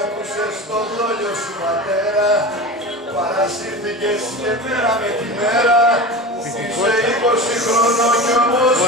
άκουσες το δόλιο σου πατέρα, παρασύρθηκες και μέρα με τη μέρα, είσαι 20 χρονών κι όμως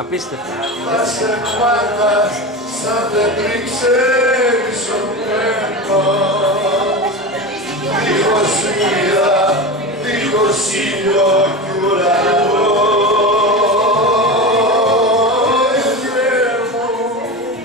απίστευτα. Θα σε πάντα σαν δεν ξέρεις ο μένος, δίχως μοίρα, δίχως ήλιο κι ουρανό.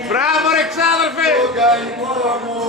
Μπράβο ρε ξάδερφε! Το καημό μου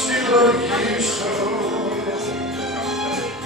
συλλογή σου,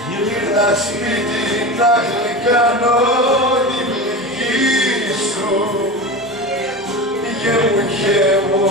γύρνα σπίτι να γλυκάνω τη πληγή σου, γε μου,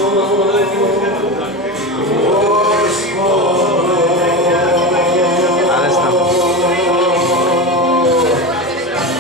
πώς μπορώ.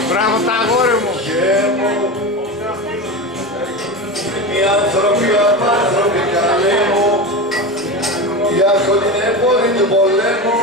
Μπράβο τα αγόρι μου! Γε μου, οι άνθρωποι απάνθρωποι καλέ μου, οι άρχοντοι είναι πόροι του πολέμου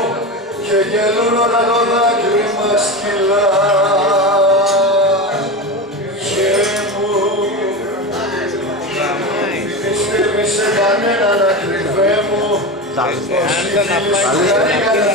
και γελούν όταν το δάκρυ μας κυλά. Γε μου, πιστεύεις σε κανέναν ακριβέ μου,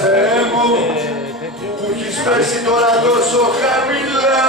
Θεέ μου, που έχεις πέσει τώρα τόσο χαμηλά.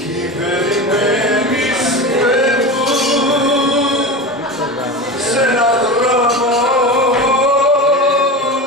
Τι περιμένεις Θεέ μου, σε έναν δρόμο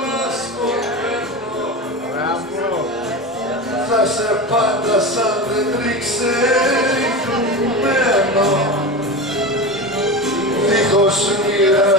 να σκοπεύω, θα σε πάντα σαν δεν τρίξερικμένο, δίχως μοίρα.